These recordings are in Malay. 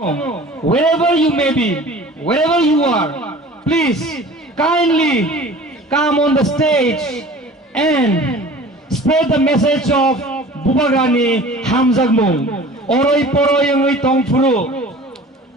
Wherever you may be, wherever you are, please kindly come on the stage and spread the message of Bubagrani Hamzagmung. Oroi poroi ngui tongfuru.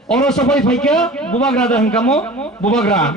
Oro sabai faika Bubagra dah kamu Bubagra.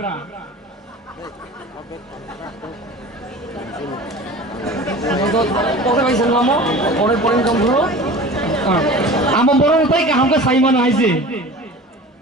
Oroi baisal kamu oroi poroi tongfuru. Amam borong tay kaham ka Simon aise.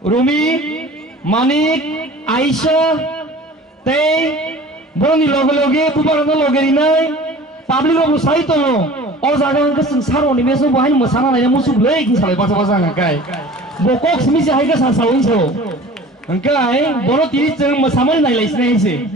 Rumi, Manik, Aisha, tay borong ni loge Bubagra no loge rinai. Public of Saito, all Zagan Saro, Nimeso, behind Masana, and Musu Lake in Salabasa Kai. Bokox Miss Higas and Sawinso. And Kai, Boroti, Masaman, I like Nancy.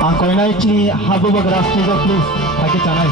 Uncle Naichi, Habubagra, please, Pakistan.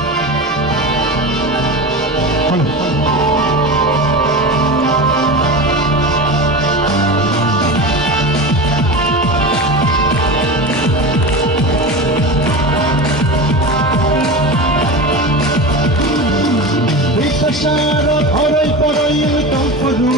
Hello. Sharo dhoroi poroi tongfuru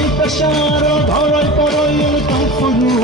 Ita sharo dhoroi poroi tongfuru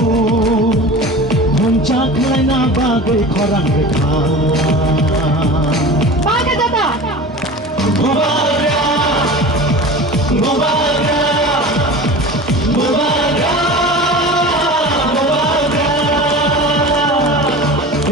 Huncha khlai na bagai khorang rekha Bagai jata Bubagra Bubagra Bubagra Bubagra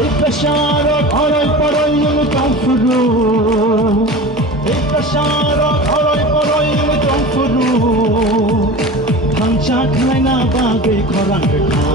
Ita sharo dhoroi poroi tongfuru Sharo dhoroi poroi tongfuru Bhangcha khlai na bagai khorang rekha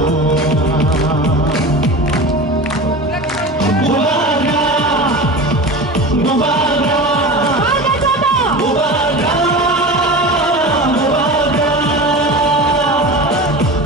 Bubagra Bubagra Bagai jata Bubagra Bubagra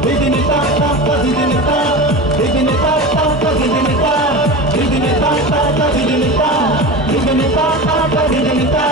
Didine ta ta ta didine ta Didine ta ta ta didine ta Didine ta ta ta didine ta Didine ta ta ta didine ta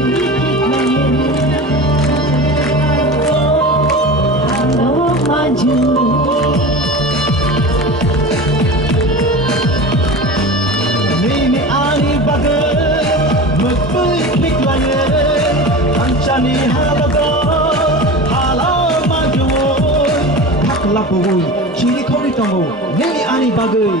Chiri kori tongo, nini ani bagai.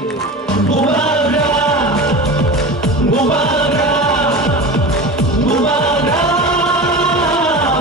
Bubagra, Bubagra, Bubagra,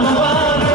Bubagra.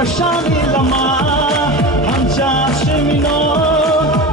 Shami lama, hamcha shimino,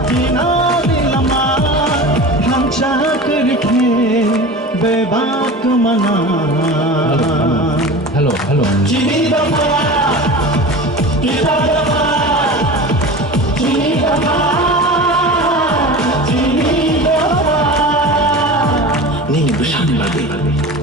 dinadi lama, hamcha karke bebak mana. Hello. Chini dama, kita dama, chini dama, chini dama. Nini bersani bagai,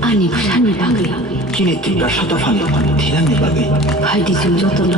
Ani bersani bagai. kini tinggal satu fani, tidak ni bagai. Hai di sini jodoh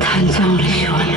tanjang lesyuan.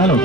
Hello.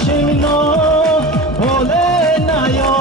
Shimino, Ole Nayo,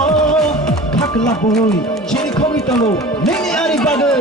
Kaklaboy, Chini Komitomo, Nini Aribade,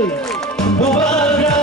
Bubaga,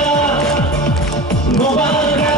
Bubaga,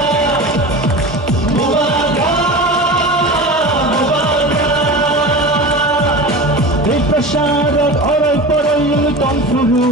Bubaga, Bubaga. Prasharot oray poroy yung tongfuru.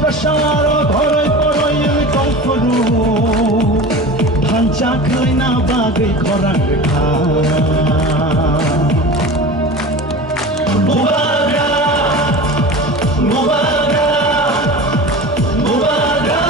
Prasharot oray poroy yung tongfuru. Hancha kay na bagay korang rekha. Bubaga, bubaga, bubaga,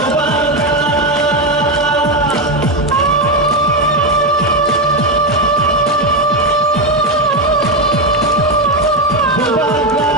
bubaga. Bubaga.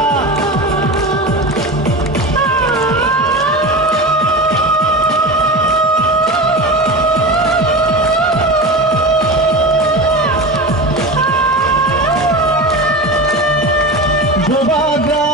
Bubaga.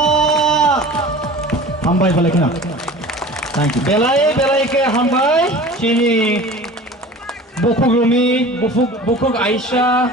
Hambai balik na. Thank you. Belai ke hambai sini bukuk Rumi, bukuk Aisyah,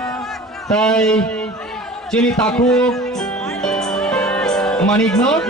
tai sini takuk Manikno.